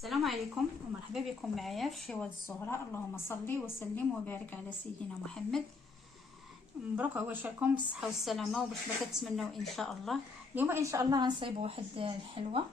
السلام عليكم ومرحبا بكم معايا في شوال الزهراء. اللهم صل وسلم وبارك على سيدنا محمد. مبروك عواشركم بالصحه والسلامه وباش ما كتمناو ان شاء الله. اليوم ان شاء الله غنصايبوا واحد الحلوه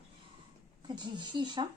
كتجي هشيشه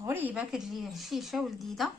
غريبه، كتجي هشيشه ولذيذه.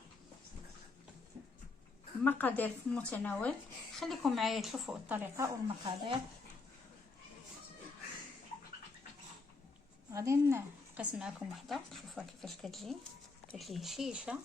المقادير في المتناول، خليكم معايا تشوفوا الطريقه والمقادير. غادي نقسم معكم وحده تشوفوها كيفاش كتجي هشيشه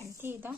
لذيذه.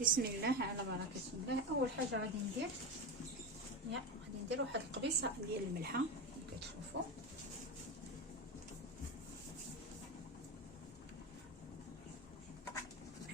بسم الله على بركه الله. اول حاجه غادي ندير واحد القبيصه ديال الملحه كتشوفوا.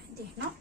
عندي هنا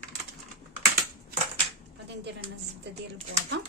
غادي ندير انا الزبده ديال البواطه،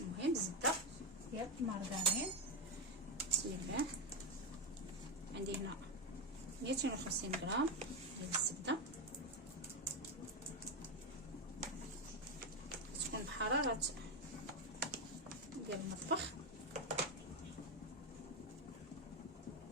المهم الزبده ديال المارغرين. بسم الله. عندي هنا 250 غرام ديال الزبده، تكون بحراره ديال المطبخ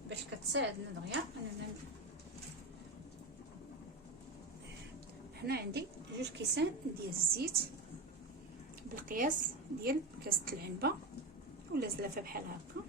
باش كتساعدنا دغيا اننا. هنا عندي 2 كيسان ديال الزيت بالقياس ديال كاسه العنبه ولا زلافه بحال هكا.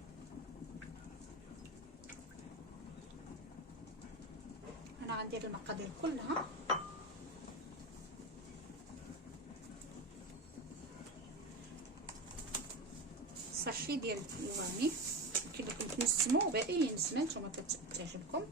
انا غندير المقادير كلها. ساشي ديال الواني كي لكم تنسموا باي نسمه نتوما كتعجبكم.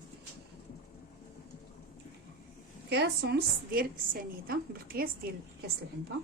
كاس ونص ديال السنيده بالقياس ديال كاس العنبه.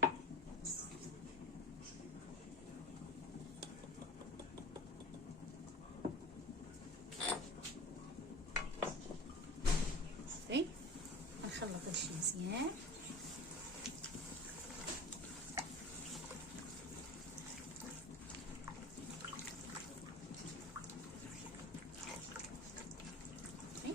صافي غنخلط هادشي مزيان.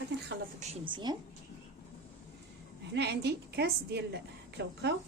غادي نخلط داكشي مزيان. هنا عندي كاس ديال كاوكاو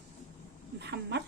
محمر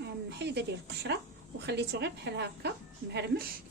محيده ديال القشره وخليته غير بحال هكا مهرمش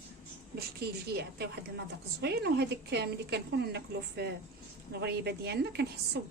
باش كيجي يعطي واحد المذاق زوين. وهذيك ملي كنكونوا ناكلو في الغريبه ديالنا كنحسوا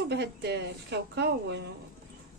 بهاد الكاوكاو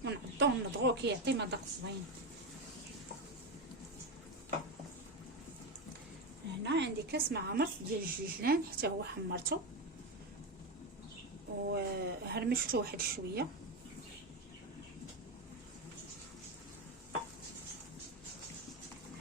ونعضوه ونضغوه كيعطي مذاق زوين. هنا عندي كاس معمر ديال الجوجلان حتى هو حمرته وهرمشته واحد شويه.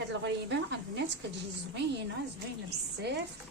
هاد الغريبه البنات كتجي زوينه بزاف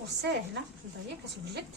وساهله دغيا كتوجد.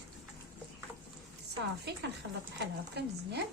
صافي كنخلط بحال هكا مزيان.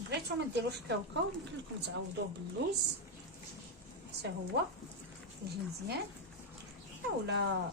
بغيتو ما ديروش كاوكاو يمكن لكم تعوضوه باللوز حتى هو يجي مزيان، اولا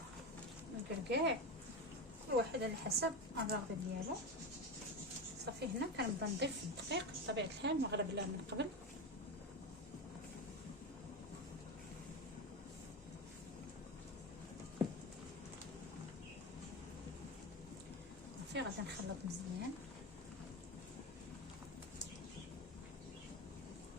الكركاع، كل واحد على حسب الرغبه ديالو. صافي هنا كنبدا نضيف الدقيق بطبيعه الحال مغربله من قبل. صافي غادي نخلط مزيان.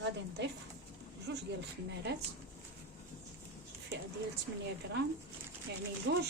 غادي نضيف 2 ديال الخمارات فئه ديال 8 غرام، يعني 2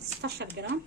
16 غرام.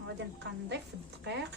غادي نبقى نضيف الدقيق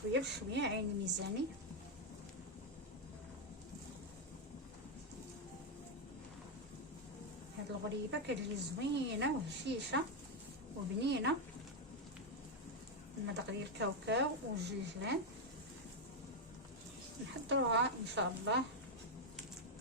شويه بشويه عين ميزاني. هاد الغريبه كتجي زوينه وهشيشه وبنينه المذاق ديال الكاوكاو والجوجلان. نحضروها ان شاء الله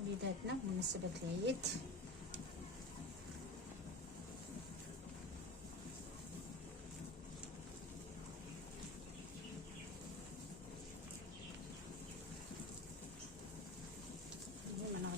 وليداتنا بمناسبه العيد.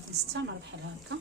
نستمر بحال هكا.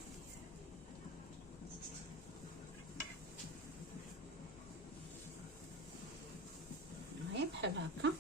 بحال هكا.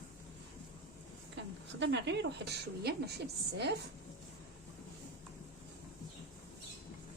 كنخدم غير واحد شويه ماشي بزاف.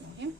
المهم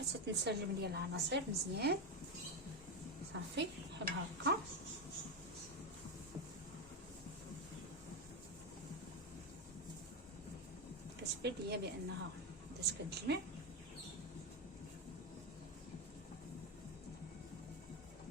كتنسجم ليا العناصر مزيان صافي بحال هكا. كتبان ليا بانها بدات كتجمع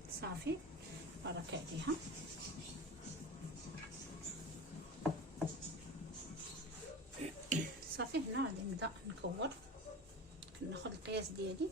صافي. بارك عليها. صافي هنا غادي نبدا نكور. كناخذ القياس ديالي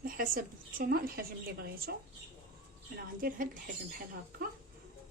على حسب نتوما الحجم اللي بغيتو. انا غندير هاد الحجم بحال هكا،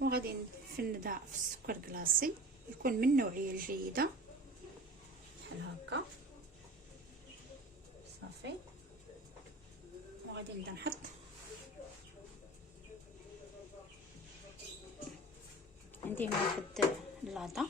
وغادي نفندها في السكر كلاصي يكون من النوعيه الجيده بحال هكا صافي. وغادي نبدا نحط عندي هنا واحد اللاطه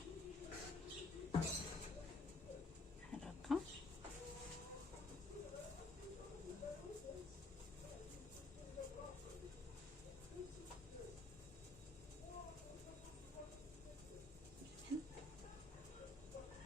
بحال هكا.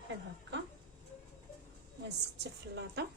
بحال هكا ونستف في اللاطه.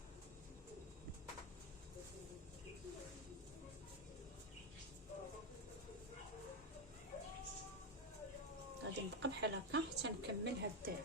غادي نبقى بحال هكا حتى نكمل هاد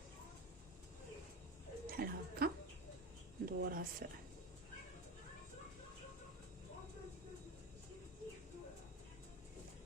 بحال هكا. ندورها في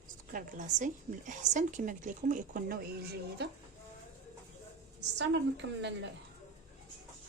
سكر كلاصي. من الاحسن كما قلت لكم يكون نوعيه جيده. نستمر نكمل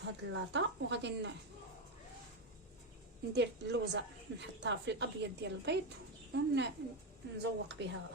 هاد اللاطه. وغادي ندير اللوزه نحطها في الابيض ديال البيض ونزوق بها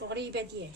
الغريبه ديالي.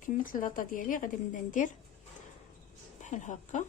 كملت اللاطه ديالي. غادي نبدا ندير بحال هكا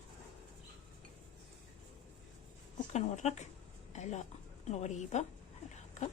وكنورك على الغريبه بحال هكا.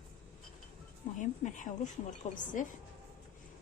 المهم ما نحاولوش نوركو بزاف،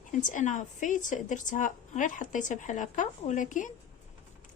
حيت انا فايت درتها غير حطيتها بحال هكا، ولكن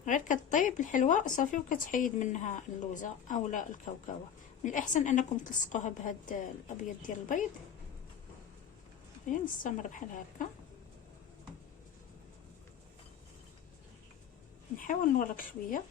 غير كطيب الحلوى صافي وكتحيد منها اللوزه اولا الكاوكاوه. من الاحسن انكم تلصقوها بهاد الابيض ديال البيض. نستمر بحال هكا. نحاول نورك شويه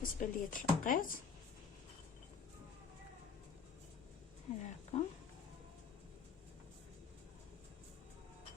تتبان ليا تلقات هكا.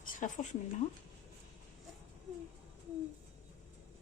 متخافوش منها،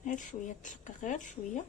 غير شويه تلقى غير شويه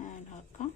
هكا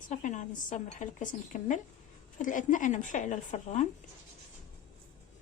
صافي. انا غادي نستمر بحال هكا تنكمل. في هاد الاثناء انا مشعله الفران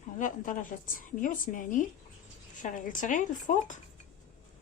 على درجه 180. شعلت غير الفوق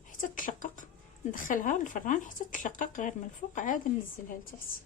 حتى تشقق. ندخلها للفران حتى تشقق غير من الفوق، عاد ننزلها لتحت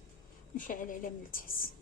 نشعل على من التحت.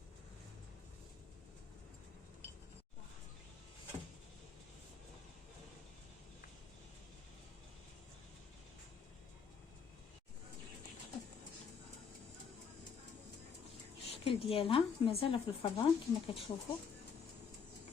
الشكل ديالها مازال في الفران كما كتشوفوا.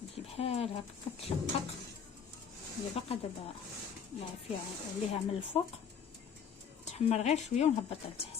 كتجي بحال هكا كتشقق. هي باقا دابا فيها عليها من الفوق. تحمر غير شويه ونهبطها لتحت.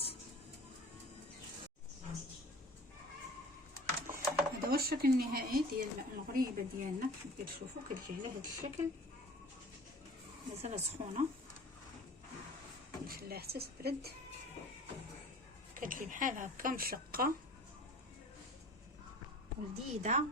هذا هو الشكل النهائي ديال الغريبه ديالنا. كما كتشوفوا كتجي على هذا الشكل. مازال سخونه، نخليها حتى تبرد. كتجي بحال هكا مشقه ولذيذه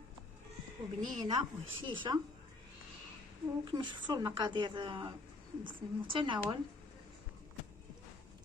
وبنينه وهشيشه. وكما شفتوا المقادير في المتناول.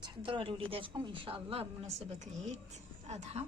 تحضروها لوليداتكم ان شاء الله بمناسبه العيد الاضحى.